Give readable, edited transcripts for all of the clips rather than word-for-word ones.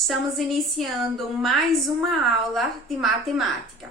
Estamos iniciando mais uma aula de matemática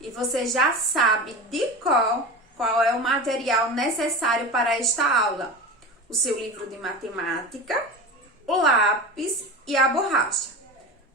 e você já sabe de qual é o material necessário para esta aula. O seu livro de matemática, o lápis e a borracha.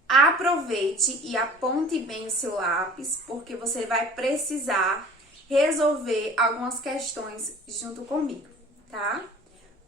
Aproveite e aponte bem o seu lápis, porque você vai precisar resolver algumas questões junto comigo, tá?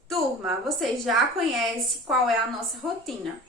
Turma, você já conhece qual é a nossa rotina.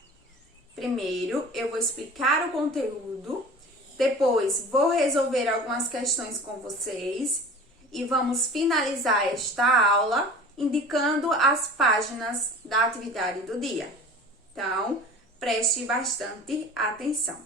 Primeiro, eu vou explicar o conteúdo, depois vou resolver algumas questões com vocês e vamos finalizar esta aula indicando as páginas da atividade do dia. Então, preste bastante atenção.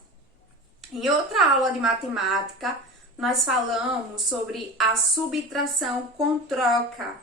Em outra aula de matemática, nós falamos sobre a subtração com troca.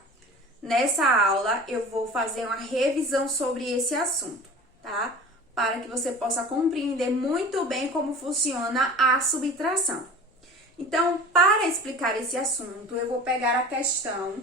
Nessa aula, eu vou fazer uma revisão sobre esse assunto, tá? Para que você possa compreender muito bem como funciona a subtração. Então, para explicar esse assunto, eu vou pegar a questão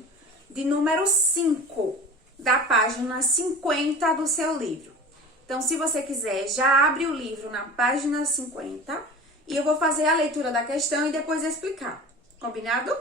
de número 5, da página 50 do seu livro. Então, se você quiser, já abre o livro na página 50 e eu vou fazer a leitura da questão e depois explicar. Combinado?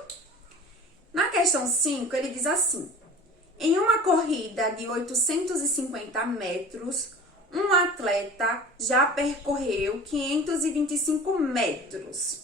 Na questão 5, ele diz assim: em uma corrida de 850 metros, um atleta já percorreu 525 metros.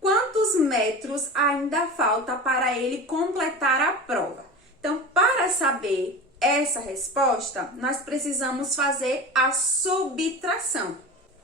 Quantos metros ainda falta para ele completar a prova? Então, para saber essa resposta, nós precisamos fazer a subtração.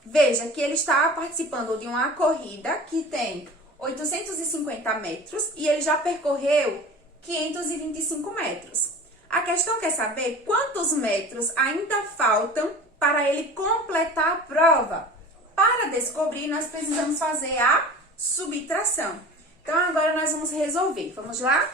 Veja que ele está participando de uma corrida que tem 850 metros e ele já percorreu 525 metros. A questão quer saber quantos metros ainda faltam para ele completar a prova. Para descobrir, nós precisamos fazer a subtração. Então, agora nós vamos resolver. Vamos lá?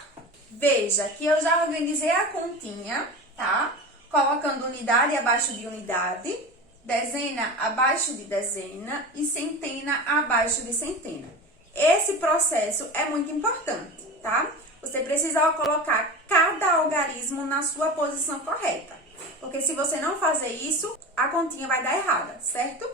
Veja que eu já organizei a continha, tá? Colocando unidade abaixo de unidade, dezena abaixo de dezena e centena abaixo de centena. Esse processo é muito importante, tá? Você precisa colocar cada algarismo na sua posição correta. Porque se você não fazer isso, a continha vai dar errada, certo?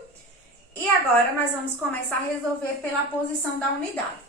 E agora nós vamos começar a resolver pela posição da unidade.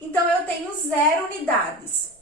Então, eu tenho 0 unidades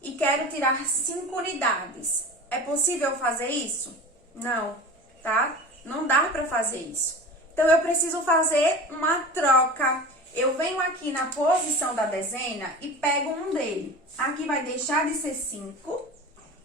e quero tirar 5 unidades. É possível fazer isso? Não, tá? Não dá para fazer isso. Então, eu preciso fazer uma troca. Eu venho aqui na posição da dezena e pego um dele. Aqui vai deixar de ser 5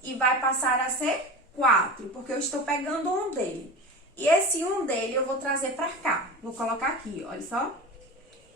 e vai passar a ser 4, porque eu estou pegando um dele. E esse um dele eu vou trazer para cá. Vou colocar aqui, olha só.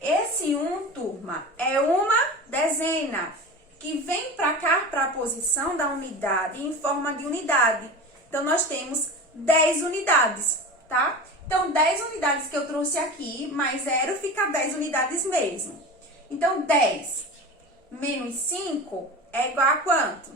Esse um, turma, é uma dezena que vem para cá, para a posição da unidade, em forma de unidade. Então, nós temos 10 unidades, tá? Então, 10 unidades que eu trouxe aqui, mais 0 fica 10 unidades mesmo. Então, 10 menos 5 é igual a quanto?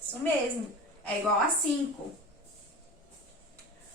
Isso mesmo, é igual a 5.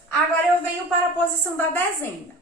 Agora, eu venho para a posição da dezena.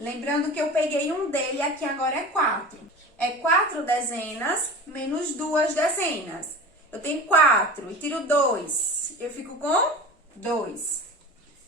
Lembrando que eu peguei um dele, aqui agora é 4. É 4 dezenas menos 2 dezenas. Eu tenho 4 e tiro 2. Eu fico com 2.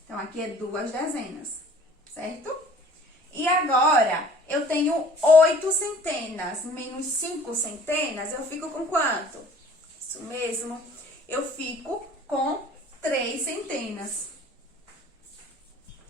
Então, aqui é 2 dezenas, certo? E agora, eu tenho 8 centenas menos 5 centenas, eu fico com quanto? Isso mesmo, eu fico com 3 centenas.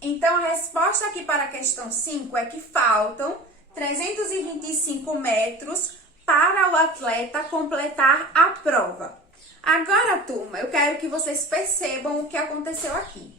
Então, a resposta aqui para a questão 5 é que faltam 325 metros para o atleta completar a prova. Agora, turma, eu quero que vocês percebam o que aconteceu aqui.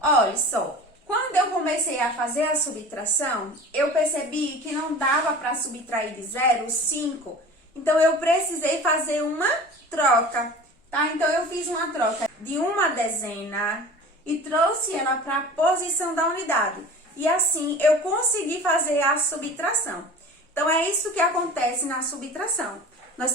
Olha só, quando eu comecei a fazer a subtração, eu percebi que não dava para subtrair de 0 5. Então, eu precisei fazer uma troca, tá? Então, eu fiz uma troca de uma dezena e trouxe ela para a posição da unidade. E assim, eu consegui fazer a subtração. Então, é isso que acontece na subtração. Nós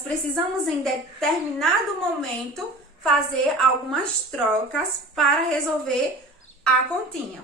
precisamos, em determinado momento, fazer algumas trocas para resolver a continha.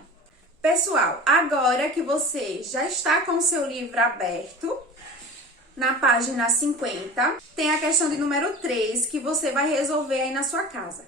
Pessoal, agora que você já está com o seu livro aberto, na página 50, tem a questão de número 3, que você vai resolver aí na sua casa.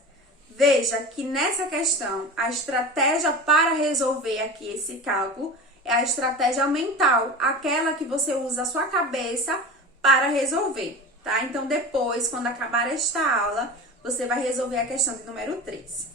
Veja que nessa questão, a estratégia para resolver aqui esse cálculo é a estratégia mental, aquela que você usa a sua cabeça para resolver, tá? Então, depois, quando acabar esta aula, você vai resolver a questão de número 3.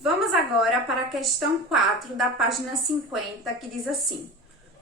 Vamos agora para a questão 4 da página 50, que diz assim: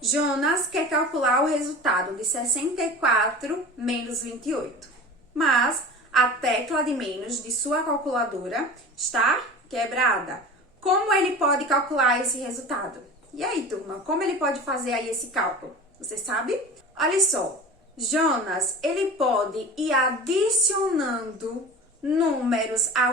Jonas quer calcular o resultado de 64 menos 28, mas a tecla de menos de sua calculadora está quebrada. Como ele pode calcular esse resultado? E aí, turma, como ele pode fazer aí esse cálculo? Você sabe? Olha só, Jonas, ele pode ir adicionando números a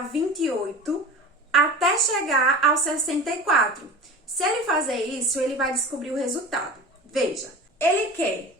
28 até chegar ao 64. Se ele fazer isso, ele vai descobrir o resultado. Veja, ele quer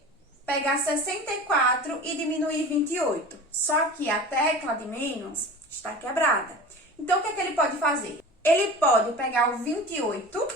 pegar 64 e diminuir 28. Só que a tecla de menos está quebrada. Então, o que é que ele pode fazer? Ele pode pegar o 28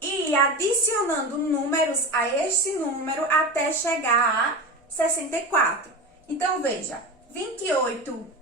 e ir adicionando números a este número até chegar a 64. Então, veja, 28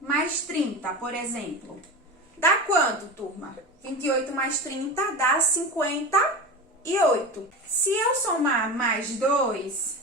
mais 30, por exemplo, dá quanto, turma? 28 mais 30 dá 58. Se eu somar mais 2,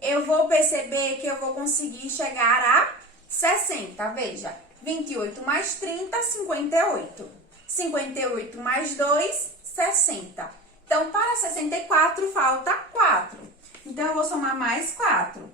eu vou perceber que eu vou conseguir chegar a 60. Veja, 28 mais 30, 58. 58 mais 2, 60. Então, para 64, falta 4. Então, eu vou somar mais 4.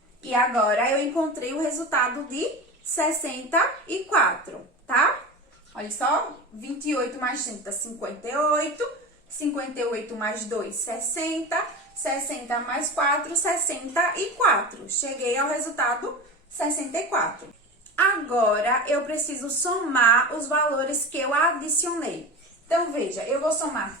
E agora, eu encontrei o resultado de 64, tá? Olha só, 28 mais 30, 58. 58 mais 2, 60. 60 mais 4, 64. Cheguei ao resultado 64. Agora, eu preciso somar os valores que eu adicionei. Então, veja, eu vou somar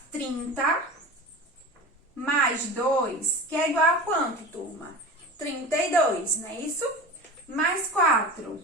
30 mais 2, que é igual a quanto, turma? 32, não é isso? Mais 4.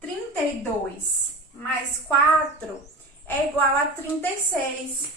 32 mais 4 é igual a 36.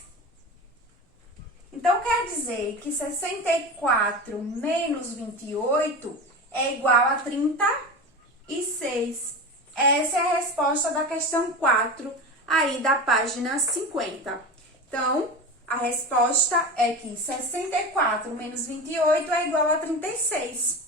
Então, quer dizer que 64 menos 28 é igual a 36. Essa é a resposta da questão 4, aí da página 50. Então, a resposta é que 64 menos 28 é igual a 36.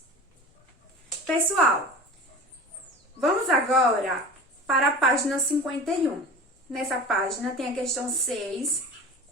Pessoal, vamos agora para a página 51. Nessa página tem a questão 6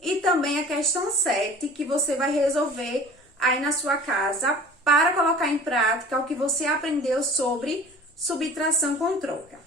e também a questão 7, que você vai resolver aí na sua casa para colocar em prática o que você aprendeu sobre subtração com troca.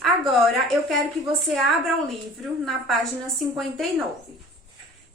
Agora, eu quero que você abra o livro na página 59.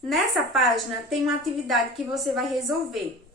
Nessa página tem uma atividade que você vai resolver.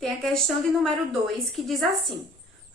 Tem a questão de número 2, que diz assim: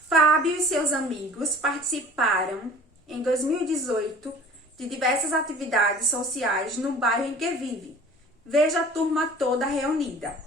Fábio e seus amigos participaram em 2018 de diversas atividades sociais no bairro em que vive. Veja a turma toda reunida.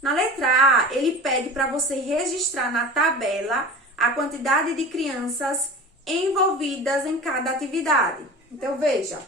Na letra A, ele pede para você registrar na tabela a quantidade de crianças envolvidas em cada atividade. Então, veja,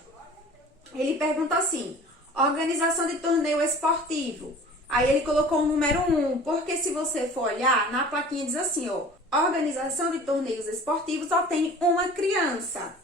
ele pergunta assim: organização de torneio esportivo. Aí ele colocou o número 1, porque se você for olhar, na plaquinha diz assim, ó, organização de torneios esportivos só tem uma criança.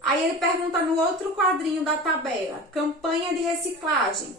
Aí ele pergunta no outro quadrinho da tabela, campanha de reciclagem.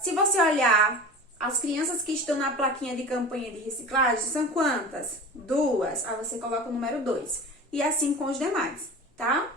Se você olhar, as crianças que estão na plaquinha de campanha de reciclagem são quantas? 2. Aí você coloca o número 2. E assim com os demais, tá?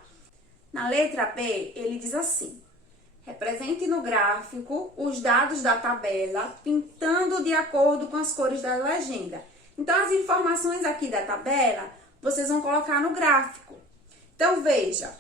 Na letra B, ele diz assim: represente no gráfico os dados da tabela, pintando de acordo com as cores da legenda. Então, as informações aqui da tabela, vocês vão colocar no gráfico. Então, veja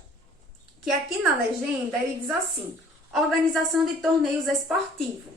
que aqui na legenda, ele diz assim: organização de torneios esportivos.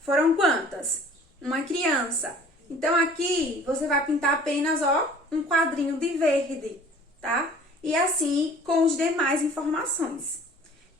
Foram quantas? Uma criança. Então, aqui, você vai pintar apenas, ó, um quadrinho de verde, tá? E assim, com as demais informações.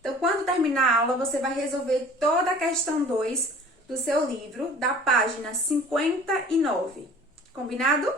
Então, quando terminar a aula, você vai resolver toda a questão 2 do seu livro, da página 59. Combinado?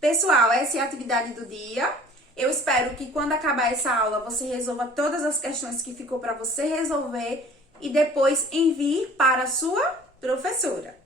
Pessoal, essa é a atividade do dia. Eu espero que quando acabar essa aula, você resolva todas as questões que ficou para você resolver e depois envie para a sua professora.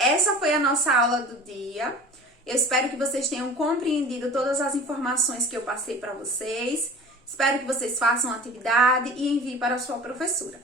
Essa foi a nossa aula do dia. Eu espero que vocês tenham compreendido todas as informações que eu passei para vocês. Espero que vocês façam a atividade e enviem para a sua professora.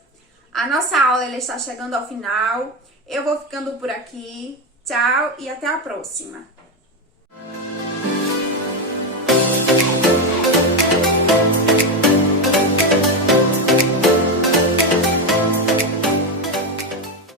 A nossa aula ela está chegando ao final. Eu vou ficando por aqui. Tchau e até a próxima.